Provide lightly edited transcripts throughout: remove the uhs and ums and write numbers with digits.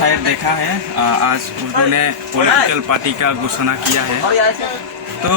शायद देखा है, आज उन्होंने पॉलिटिकल पार्टी का घोषणा किया है। तो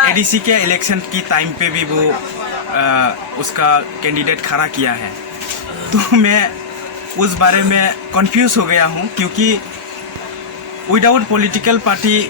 एडीसी के इलेक्शन की टाइम पे भी वो उसका कैंडिडेट खड़ा किया है। तो मैं उस बारे में कंफ्यूज हो गया हूँ, क्योंकि विदाउट पॉलिटिकल पार्टी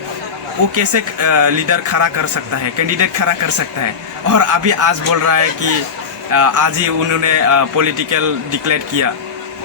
वो कैसे लीडर खड़ा कर सकता है, कैंडिडेट खड़ा कर सकता है। और अभी आज बोल रहा है कि आज ही उन्होंने पॉलिटिकल डिक्लेयर किया।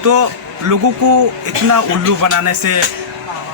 तो लोगों को इतना उल्लू बनाने से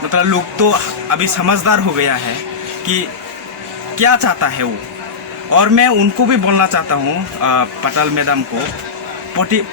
मतलब लोग तो अभी समझदार हो गया है कि क्या चाहता है वो। और मैं उनको भी बोलना चाहता हूँ, पटेल मैडम को,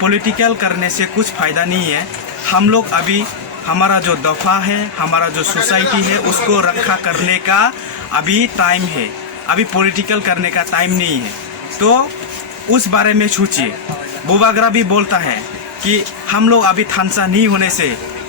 पॉलिटिकल करने से कुछ फ़ायदा नहीं है। हम लोग अभी हमारा जो दफ़ा है, हमारा जो सोसाइटी है, उसको रक्षा करने का अभी टाइम है। अभी पॉलिटिकल करने का टाइम नहीं है। तो उस बारे में सोचिए। बुबागरा भी बोलता है कि हम लोग अभी थानसा नहीं होने से,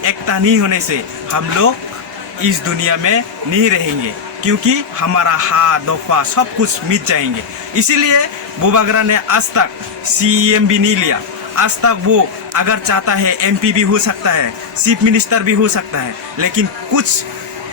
एकता नहीं होने से हम लोग इस दुनिया में नहीं रहेंगे, क्योंकि हमारा हाथ दफा सब कुछ मिट जाएंगे। इसीलिए बुबागरा ने आज तक सीएम भी नहीं लिया। आज तक वो अगर चाहता है एमपी भी हो सकता है, चीफ मिनिस्टर भी हो सकता है, लेकिन कुछ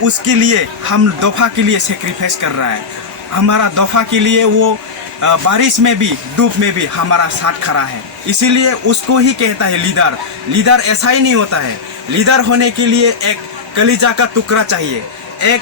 उसके लिए हम दफा के लिए सेक्रीफाइस कर रहा है। हमारा दफा के लिए वो बारिश में भी धूप में भी हमारा साथ खड़ा है। इसीलिए उसको ही कहता है लीडर। लीडर ऐसा ही नहीं होता है। लीडर होने के लिए एक कलीजा का टुकड़ा चाहिए, एक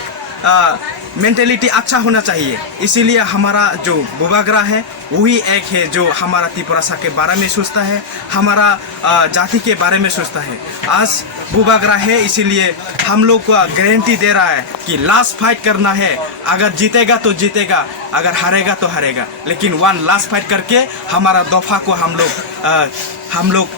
मेंटेलिटी अच्छा होना चाहिए। इसीलिए हमारा जो बुबागरा है वही एक है जो हमारा त्रिपुरा के बारे में सोचता है, हमारा जाति के बारे में सोचता है। आज बुबागरा है, इसीलिए हम लोग को गारंटी दे रहा है कि लास्ट फाइट करना है। अगर जीतेगा तो जीतेगा, अगर हारेगा तो हारेगा, लेकिन वन लास्ट फाइट करके हमारा दफा को हम लोग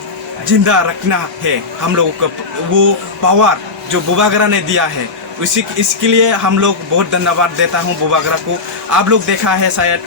जिंदा रखना है। हम लोगों को वो पावर जो बुबागरा ने दिया है, इसके लिए हम लोग बहुत धन्यवाद देता हूँ बुबागरा को। आप लोग देखा है शायद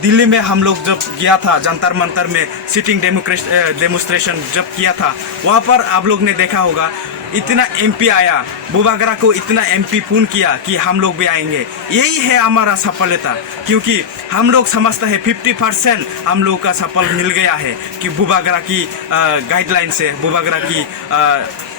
दिल्ली में हम लोग जब गया था जंतर मंतर में सिटिंग डेमोस्ट्रेशन जब किया था, वहाँ पर आप लोग ने देखा होगा इतना एमपी आया, बुबागरा को इतना एमपी फोन किया कि हम लोग भी आएंगे। यही है हमारा सफलता, क्योंकि हम लोग समझते हैं 50% हम लोग का सफल मिल गया है कि बुबागरा की गाइडलाइन से, बुबागरा की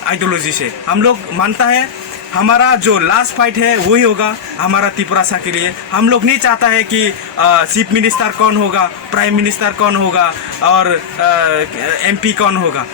आइडियोलॉजी से। हम लोग मानता है हमारा जो लास्ट फाइट है वही होगा हमारा त्रिपुरा के लिए। हम लोग नहीं चाहता है कि चीफ मिनिस्टर कौन होगा, प्राइम मिनिस्टर कौन होगा और एमपी कौन होगा।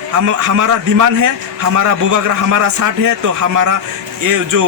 हमारा डिमांड है, हमारा बुबागरा हमारा साथ है। तो हमारा ये जो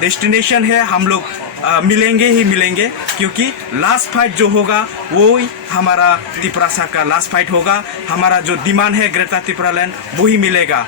डेस्टिनेशन है हम लोग मिलेंगे ही मिलेंगे, क्योंकि लास्ट फाइट जो होगा वो ही हमारा त्रिपुरा का लास्ट फाइट होगा। हमारा जो डिमांड है ग्रेटर त्रिपुरा लैंड वही मिलेगा।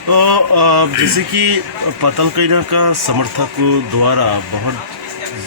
तो जैसे कि पटेल कैडा का समर्थकों द्वारा बहुत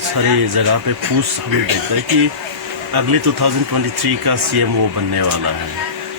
सारी जगह पे पूछ हमें देता है कि अगले 2023 का सीएम वो बनने वाला है।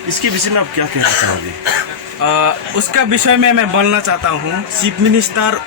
इसके विषय में आप क्या कहना चाहोगे? उसका विषय में मैं बोलना चाहता हूँ, चीफ मिनिस्टर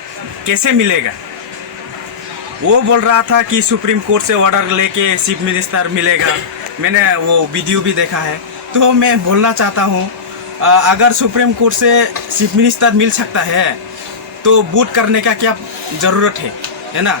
कैसे मिलेगा। वो बोल रहा था कि सुप्रीम कोर्ट से ऑर्डर लेके चीफ मिनिस्टर मिलेगा। मैंने वो वीडियो भी देखा है। तो मैं बोलना चाहता हूँ, अगर सुप्रीम कोर्ट से चीफ मिनिस्टर मिल सकता है तो वोट करने का क्या ज़रूरत है ना।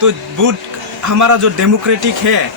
तो वोट हमारा जो डेमोक्रेटिक है,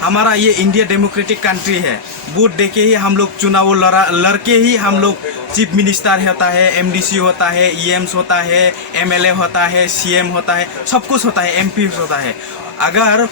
हमारा ये इंडिया डेमोक्रेटिक कंट्री है। वोट देके ही हम लोग चुनाव लड़के ही हम लोग चीफ मिनिस्टर होता है, एमडीसी होता है, ईएम्स होता है, एमएलए होता है, सीएम होता है, सब कुछ होता है, एमपी होता है। अगर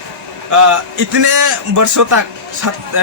इतने वर्षों तक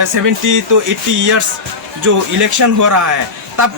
70 to 80 ईयर्स जो इलेक्शन हो रहा है, तब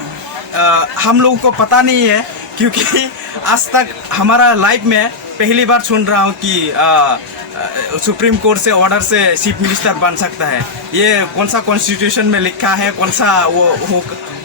हम लोगों को पता नहीं है, क्योंकि आज तक हमारा लाइफ में पहली बार सुन रहा हूँ कि सुप्रीम कोर्ट से ऑर्डर से चीफ मिनिस्टर बन सकता है। ये कौन सा कॉन्स्टिट्यूशन में लिखा है, कौन सा वो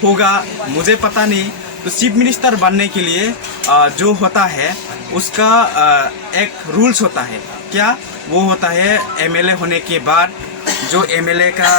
होगा मुझे पता नहीं। तो चीफ मिनिस्टर बनने के लिए जो होता है उसका एक रूल्स होता है। क्या वो होता है, एमएलए होने के बाद जो एमएलए का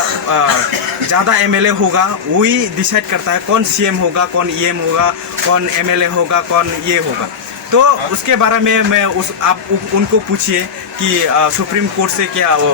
ज़्यादा एमएलए होगा वही डिसाइड करता है कौन सीएम होगा, कौन ईएम होगा, कौन एमएलए होगा, कौन ये होगा। तो उसके बारे में मैं आप उनको पूछिए कि सुप्रीम कोर्ट से क्या वो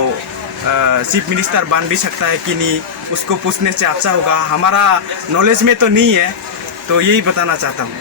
चीफ मिनिस्टर बन भी सकता है कि नहीं। उसको पूछने से अच्छा होगा। हमारा नॉलेज में तो नहीं है, तो यही बताना चाहता हूँ।